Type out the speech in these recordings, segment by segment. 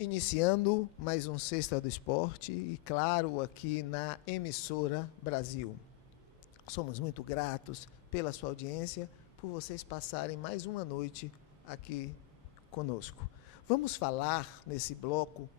Iniciando mais um Sexta do Esporte e, claro, aqui na Emissora Brasil. Somos muito gratos pela sua audiência, por vocês passarem mais uma noite aqui conosco. Vamos falar nesse bloco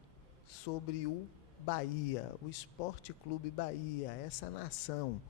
sobre o Bahia, o Esporte Clube Bahia, essa nação.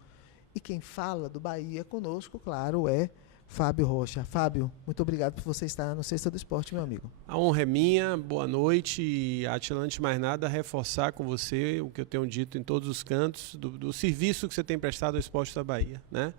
E quem fala do Bahia conosco, claro, é Fábio Rocha. Fábio, muito obrigado por você estar no Sexta do Esporte, meu amigo. A honra é minha, boa noite. E, Átila, antes de mais nada, reforçar com você o que eu tenho dito em todos os cantos, do serviço que você tem prestado ao esporte da Bahia, né?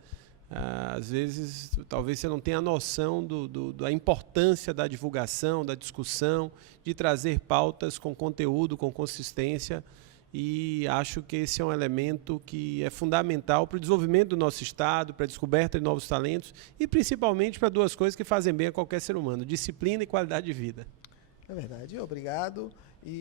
Às vezes, talvez você não tenha noção da importância da divulgação, da discussão, de trazer pautas com conteúdo, com consistência, e acho que esse é um elemento que é fundamental para o desenvolvimento do nosso Estado, para a descoberta de novos talentos e principalmente para duas coisas que fazem bem a qualquer ser humano: disciplina e qualidade de vida. É verdade, obrigado.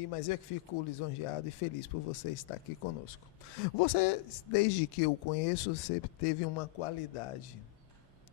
Mas eu que fico lisonjeado e feliz por você estar aqui conosco. Você, desde que eu conheço, sempre teve uma qualidade: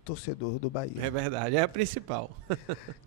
torcedor do Bahia. É verdade, é a principal.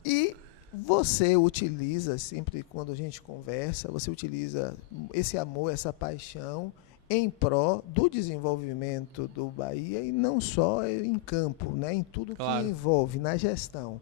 E você utiliza, sempre quando a gente conversa, você utiliza esse amor, essa paixão em pró do desenvolvimento do Bahia, e não só em campo, né, em tudo Claro. que envolve, na gestão.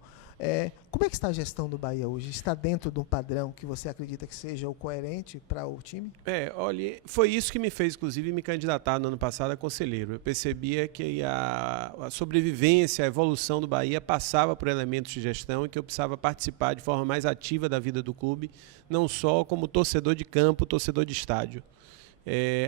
Como é que está a gestão do Bahia hoje? Está dentro de um padrão que você acredita que seja o coerente para o time? Olha, foi isso que me fez, inclusive, me candidatar no ano passado a conselheiro. Eu percebia que a sobrevivência, a evolução do Bahia passava por elementos de gestão e que eu precisava participar de forma mais ativa da vida do clube, não só como torcedor de campo, torcedor de estádio.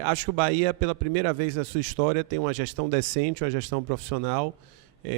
Acho que o Bahia, pela primeira vez na sua história, tem uma gestão decente, uma gestão profissional.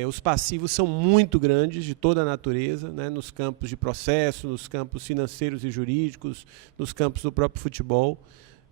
Os passivos são muito grandes, de toda a natureza, né, nos campos de processo, nos campos financeiros e jurídicos, nos campos do próprio futebol.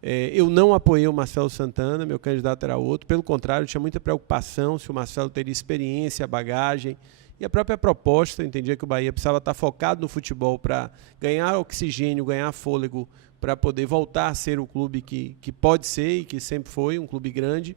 Eu não apoiei o Marcelo Santana, meu candidato era outro. Pelo contrário, eu tinha muita preocupação se o Marcelo teria experiência, bagagem. E a própria proposta, eu entendia que o Bahia precisava estar focado no futebol para ganhar oxigênio, ganhar fôlego, para poder voltar a ser o clube que pode ser e que sempre foi, um clube grande.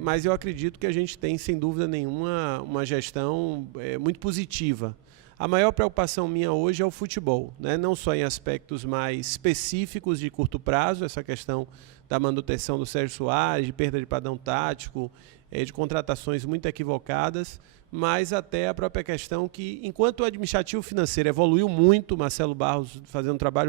Mas eu acredito que a gente tem, sem dúvida nenhuma, uma gestão muito positiva. A maior preocupação minha hoje é o futebol, né? Não só em aspectos mais específicos de curto prazo, essa questão da manutenção do Sérgio Soares, de perda de padrão tático, de contratações muito equivocadas, mas até a própria questão que, enquanto o administrativo financeiro evoluiu muito, Marcelo Barros fazendo um trabalho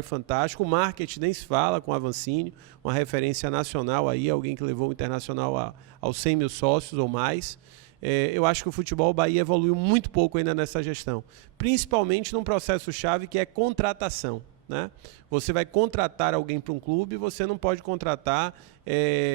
fantástico, o marketing nem se fala, com o Avancini, uma referência nacional aí, alguém que levou o Internacional aos 100 mil sócios ou mais. Eu acho que o futebol Bahia evoluiu muito pouco ainda nessa gestão, principalmente num processo-chave que é contratação, né? Você vai contratar alguém para um clube, você não pode contratar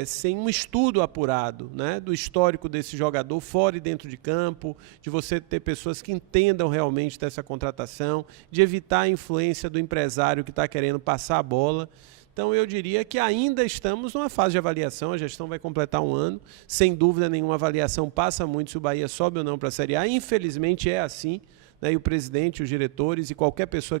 sem um estudo apurado, né, do histórico desse jogador fora e dentro de campo, de você ter pessoas que entendam realmente dessa contratação, de evitar a influência do empresário que está querendo passar a bola. Então, eu diria que ainda estamos numa fase de avaliação, a gestão vai completar um ano, sem dúvida nenhuma a avaliação passa muito se o Bahia sobe ou não para a Série A, infelizmente é assim, né, e o presidente, os diretores e qualquer pessoa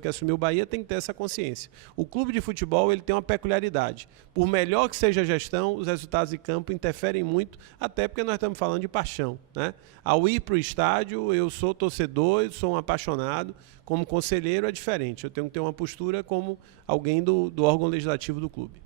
que assumiu o Bahia tem que ter essa consciência. O clube de futebol ele tem uma peculiaridade, por melhor que seja a gestão, os resultados de campo interferem muito, até porque nós estamos falando de paixão, né? Ao ir para o estádio, eu sou torcedor, eu sou um apaixonado, como conselheiro é diferente, eu tenho que ter uma postura como alguém do órgão legislativo do clube.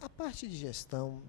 A parte de gestão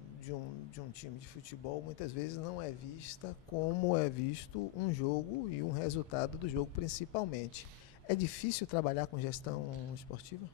de um time de futebol muitas vezes não é vista como é visto um jogo e um resultado do jogo, principalmente. É difícil trabalhar com gestão esportiva?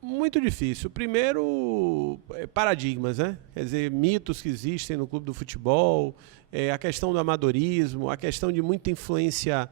Muito difícil. Primeiro, paradigmas, né? Quer dizer, mitos que existem no clube do futebol, a questão do amadorismo, a questão de muita influência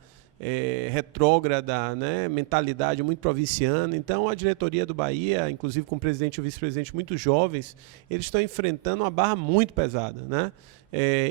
retrógrada, né? Mentalidade muito provinciana. Então, a diretoria do Bahia, inclusive com o presidente e o vice-presidente muito jovens, eles estão enfrentando uma barra muito pesada, né?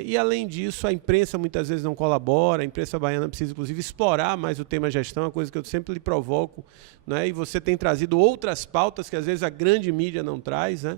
E, além disso, a imprensa muitas vezes não colabora, a imprensa baiana precisa, inclusive, explorar mais o tema gestão, uma coisa que eu sempre lhe provoco, né? E você tem trazido outras pautas que, às vezes, a grande mídia não traz, né?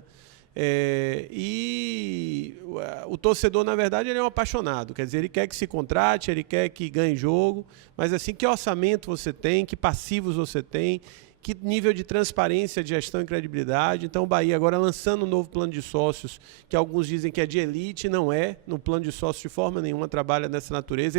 E o torcedor, na verdade, ele é um apaixonado, quer dizer, ele quer que se contrate, ele quer que ganhe jogo, mas assim, que orçamento você tem, que passivos você tem, que nível de transparência, de gestão e credibilidade. Então, o Bahia agora lançando um novo plano de sócios, que alguns dizem que é de elite, não é. No plano de sócios, de forma nenhuma, trabalha dessa natureza.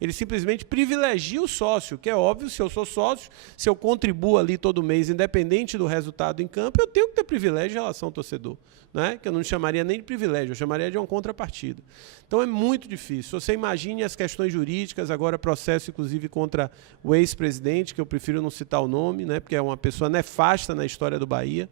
Ele simplesmente privilegia o sócio, que é óbvio, se eu sou sócio, se eu contribuo ali todo mês, independente do resultado em campo, eu tenho que ter privilégio em relação ao torcedor, né? Que eu não chamaria nem de privilégio, eu chamaria de uma contrapartida. Então, é muito difícil. Você imagine as questões jurídicas, agora processo, inclusive, contra o ex-presidente, que eu prefiro não citar o nome, né? Porque é uma pessoa nefasta na história do Bahia.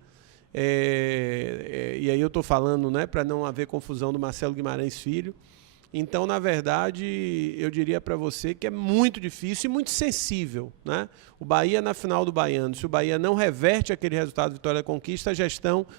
E aí eu estou falando, né, para não haver confusão, do Marcelo Guimarães Filho. Então, na verdade, eu diria para você que é muito difícil e muito sensível, né? O Bahia, na final do Baiano, se o Bahia não reverte aquele resultado de Vitória da Conquista,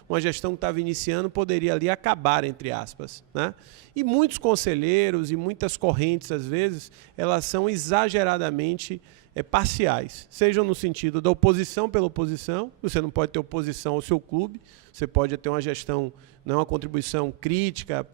uma gestão que estava iniciando, poderia ali acabar, entre aspas, né? E muitos conselheiros e muitas correntes, às vezes, elas são exageradamente parciais, sejam no sentido da oposição pela oposição. Você não pode ter oposição ao seu clube, você pode ter uma gestão, não uma contribuição crítica,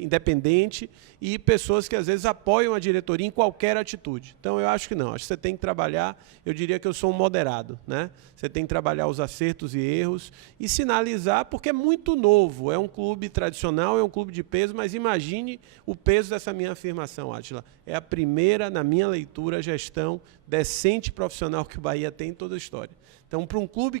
independente, e pessoas que às vezes apoiam a diretoria em qualquer atitude. Então, eu acho que não, acho que você tem que trabalhar, eu diria que eu sou um moderado, né? Você tem que trabalhar os acertos e erros e sinalizar, porque é muito novo, é um clube tradicional, é um clube de peso, mas imagine o peso dessa minha afirmação, Átila. É a primeira, na minha leitura, gestão decente e profissional que o Bahia tem em toda a história. Então, para um clube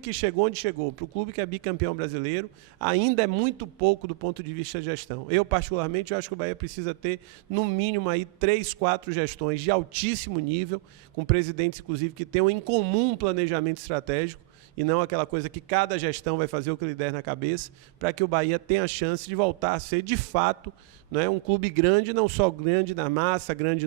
que chegou onde chegou, para o clube que é bicampeão brasileiro, ainda é muito pouco do ponto de vista de gestão. Eu, particularmente, acho que o Bahia precisa ter, no mínimo, aí, 3, 4 gestões de altíssimo nível, com presidentes, inclusive, que tenham em comum um planejamento estratégico, e não aquela coisa que cada gestão vai fazer o que lhe der na cabeça, para que o Bahia tenha a chance de voltar a ser, de fato, não é, um clube grande, não só grande na massa, grande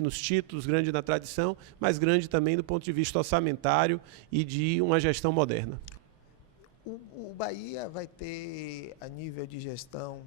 nos títulos, grande na tradição, mas grande também do ponto de vista orçamentário e de uma gestão moderna. O Bahia vai ter, a nível de gestão,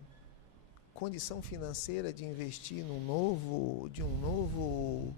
condição financeira de investir de um novo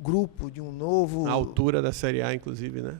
grupo, de um novo... A altura da Série A, inclusive, né?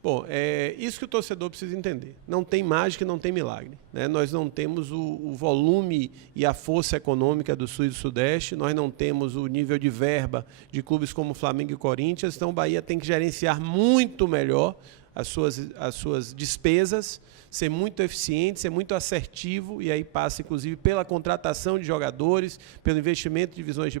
Bom, é isso que o torcedor precisa entender. Não tem mágica, não tem milagre, né? Nós não temos o volume e a força econômica do Sul e do Sudeste, nós não temos o nível de verba de clubes como Flamengo e Corinthians, então o Bahia tem que gerenciar muito melhor as suas despesas, ser muito eficiente, ser muito assertivo, e aí passa, inclusive, pela contratação de jogadores, pelo investimento em divisões de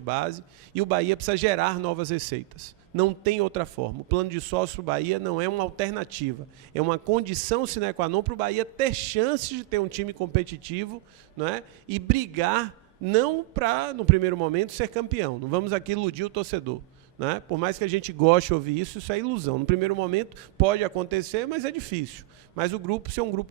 base, e o Bahia precisa gerar novas receitas. Não tem outra forma. O plano de sócio para o Bahia não é uma alternativa, é uma condição sine qua non para o Bahia ter chance de ter um time competitivo, não é? E brigar, não para, no primeiro momento, ser campeão. Não vamos aqui iludir o torcedor, né? Por mais que a gente goste de ouvir isso, isso é ilusão. No primeiro momento pode acontecer, mas é difícil. Mas o grupo ser um grupo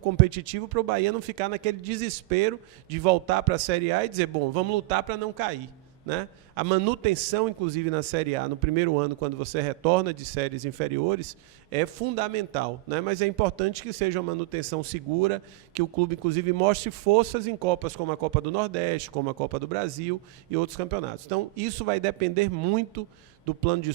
competitivo para o Bahia não ficar naquele desespero de voltar para a Série A e dizer, bom, vamos lutar para não cair, né? A manutenção, inclusive, na Série A, no primeiro ano, quando você retorna de séries inferiores, é fundamental, né? Mas é importante que seja uma manutenção segura, que o clube, inclusive, mostre forças em copas como a Copa do Nordeste, como a Copa do Brasil e outros campeonatos. Então, isso vai depender muito do plano de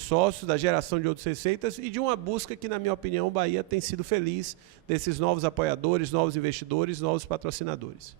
sócios, da geração de outras receitas e de uma busca que, na minha opinião, o Bahia tem sido feliz desses novos apoiadores, novos investidores, novos patrocinadores.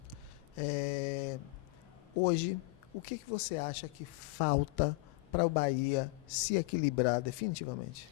Hoje, o que você acha que falta para o Bahia se equilibrar definitivamente?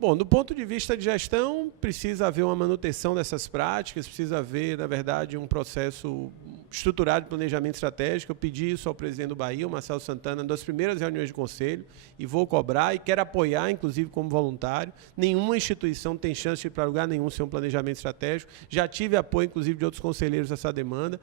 Bom, do ponto de vista de gestão, precisa haver uma manutenção dessas práticas, precisa haver, na verdade, um processo estruturado de planejamento estratégico. Eu pedi isso ao presidente do Bahia, o Marcelo Santana, nas primeiras reuniões de conselho, e vou cobrar e quero apoiar, inclusive, como voluntário. Nenhuma instituição tem chance de ir para lugar nenhum sem um planejamento estratégico. Já tive apoio, inclusive, de outros conselheiros nessa demanda.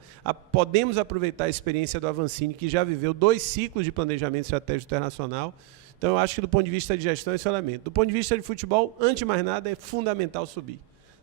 Podemos aproveitar a experiência do Avancini, que já viveu 2 ciclos de planejamento estratégico internacional. Então, eu acho que, do ponto de vista de gestão, esse é o elemento. Do ponto de vista de futebol, antes de mais nada, é fundamental subir,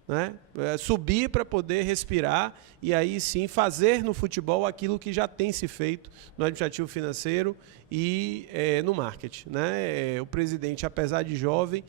né? Subir para poder respirar e, aí sim, fazer no futebol aquilo que já tem se feito no administrativo financeiro e no marketing, né? O presidente, apesar de jovem,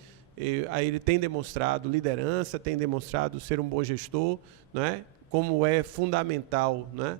aí ele tem demonstrado liderança, tem demonstrado ser um bom gestor, né? Como é fundamental, né?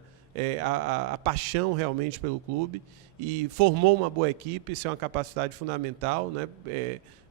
A paixão realmente pelo clube, e formou uma boa equipe, isso é uma capacidade fundamental, né?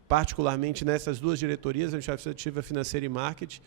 particularmente nessas duas diretorias, administrativa financeira e marketing.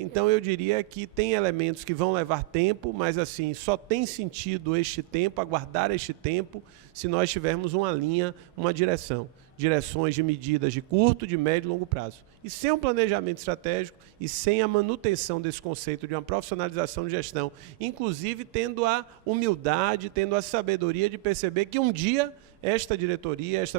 Então, eu diria que tem elementos que vão levar tempo, mas assim só tem sentido este tempo, aguardar este tempo, se nós tivermos uma linha, uma direção. Direções de medidas de curto, de médio e longo prazo. E sem um planejamento estratégico e sem a manutenção desse conceito de uma profissionalização de gestão, inclusive tendo a humildade, tendo a sabedoria de perceber que um dia esta diretoria, esta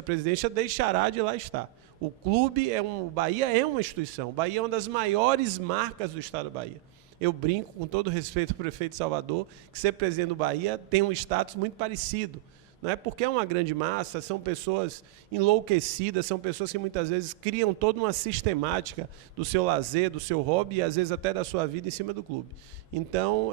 presidência deixará de lá estar. O clube o Bahia é uma instituição, o Bahia é uma das maiores marcas do estado do Bahia. Eu brinco, com todo respeito ao prefeito de Salvador, que ser presidente do Bahia tem um status muito parecido. Não é porque é uma grande massa, são pessoas enlouquecidas, são pessoas que muitas vezes criam toda uma sistemática do seu lazer, do seu hobby e às vezes até da sua vida em cima do clube. Então,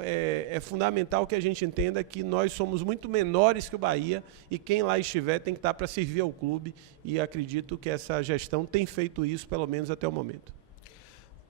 é fundamental que a gente entenda que nós somos muito menores que o Bahia e quem lá estiver tem que estar para servir ao clube e acredito que essa gestão tem feito isso, pelo menos até o momento.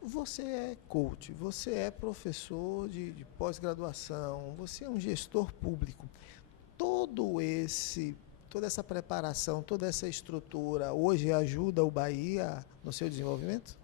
Você é coach, você é professor de pós-graduação, você é um gestor público. Toda essa preparação, toda essa estrutura, hoje ajuda o Bahia no seu desenvolvimento?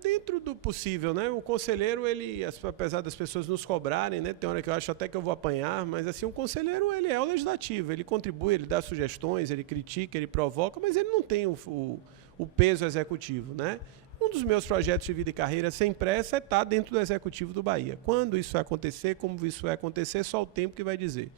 Dentro do possível, né? O conselheiro, ele, apesar das pessoas nos cobrarem, né? Tem hora que eu acho até que eu vou apanhar, mas assim, o conselheiro, ele é o legislativo, ele contribui, ele dá sugestões, ele critica, ele provoca, mas ele não tem o peso executivo, né? Um dos meus projetos de vida e carreira sem pressa é estar dentro do executivo do Bahia. Quando isso vai acontecer, como isso vai acontecer, só o tempo que vai dizer.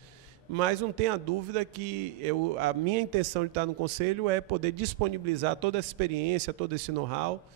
Mas não tenha dúvida que a minha intenção de estar no Conselho é poder disponibilizar toda essa experiência, todo esse know-how,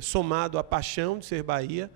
somado à paixão de ser Bahia,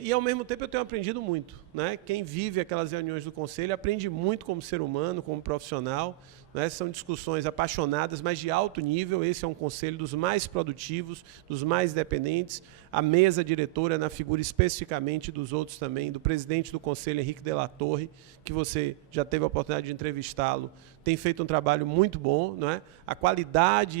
e, ao mesmo tempo, eu tenho aprendido muito. Né? Quem vive aquelas reuniões do Conselho aprende muito como ser humano, como profissional. Né? São discussões apaixonadas, mas de alto nível. Esse é um conselho dos mais produtivos, dos mais dependentes. A mesa diretora, na figura especificamente dos outros também, do presidente do conselho, Henrique de la Torre, que você já teve a oportunidade de entrevistá-lo, tem feito um trabalho muito bom. Não é? A qualidade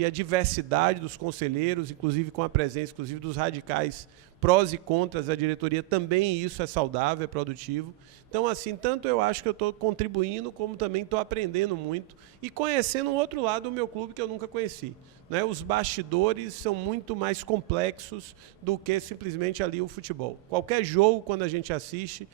e a diversidade dos conselheiros, inclusive com a presença dos radicais, prós e contras da diretoria, também isso é saudável, é produtivo. Então, assim, tanto eu acho que eu estou contribuindo, como também estou aprendendo muito e conhecendo um outro lado do meu clube que eu nunca conheci. Né? Os bastidores são muito mais complexos do que simplesmente ali o futebol. Qualquer jogo, quando a gente assiste,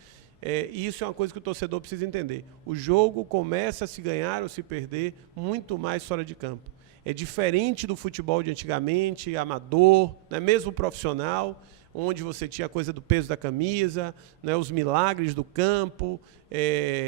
isso é uma coisa que o torcedor precisa entender. O jogo começa a se ganhar ou se perder muito mais fora de campo. É diferente do futebol de antigamente, amador, né? Mesmo profissional, onde você tinha a coisa do peso da camisa, né, os milagres do campo,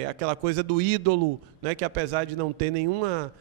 aquela coisa do ídolo, né, que apesar de não ter nenhuma,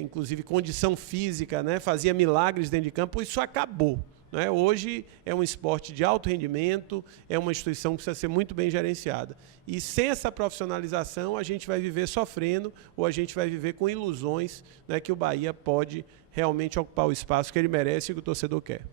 inclusive, condição física, né, fazia milagres dentro de campo, isso acabou. Né? Hoje é um esporte de alto rendimento, é uma instituição que precisa ser muito bem gerenciada. E sem essa profissionalização, a gente vai viver sofrendo ou a gente vai viver com ilusões, né, que o Bahia pode realmente ocupar o espaço que ele merece e que o torcedor quer.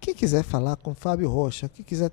Quem quiser falar com Fábio Rocha, quem quiser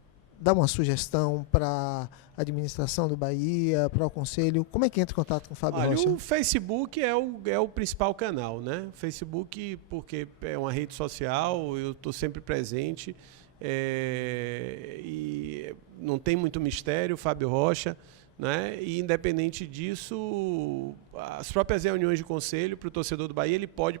dar uma sugestão para a administração do Bahia, para o Conselho, como é que entra em contato com o Fábio Rocha? O Facebook é o principal canal, né? O Facebook, porque é uma rede social, eu estou sempre presente, e não tem muito mistério, Fábio Rocha, né? E, independente disso, as próprias reuniões de conselho, para o torcedor do Bahia, ele pode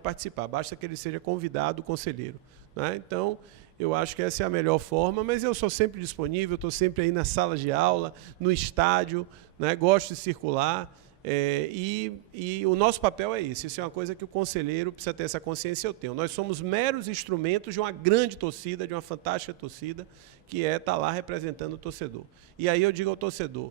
participar, basta que ele seja convidado conselheiro. Né? Então, eu acho que essa é a melhor forma, mas eu sou sempre disponível, estou sempre aí na sala de aula, no estádio, né? Gosto de circular, e o nosso papel é esse. Isso é uma coisa que o conselheiro precisa ter essa consciência, eu tenho. Nós somos meros instrumentos de uma grande torcida, de uma fantástica torcida, que estar lá representando o torcedor. E aí eu digo ao torcedor,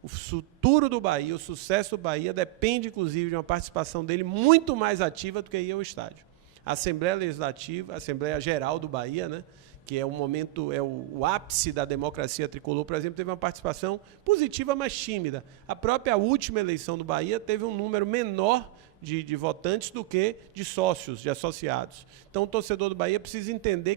o futuro do Bahia, o sucesso do Bahia depende, inclusive, de uma participação dele muito mais ativa do que ir ao estádio. A Assembleia Legislativa, a Assembleia Geral do Bahia, né, que é o momento, o ápice da democracia tricolor, por exemplo, teve uma participação positiva, mas tímida. A própria última eleição do Bahia teve um número menor de votantes do que de sócios, de associados. Então, o torcedor do Bahia precisa entender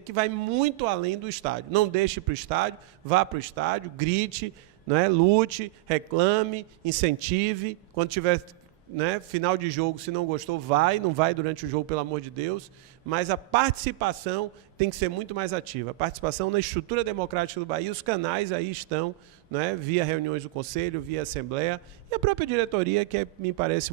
que vai muito além do estádio. Não deixe para o estádio, vá para o estádio, grite, né, lute, reclame, incentive. Quando tiver, né, final de jogo, se não gostou, não vai durante o jogo, pelo amor de Deus, mas a participação tem que ser muito mais ativa. A participação na estrutura democrática do Bahia, os canais aí estão, né, via reuniões do Conselho, via Assembleia, e a própria diretoria, que me parece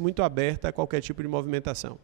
muito aberta a qualquer tipo de movimentação.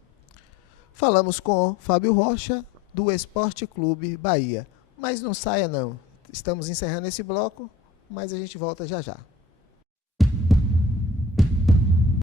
falamos com Fábio Rocha, do Esporte Clube Bahia. Mas não saia não, estamos encerrando esse bloco, mas a gente volta já já.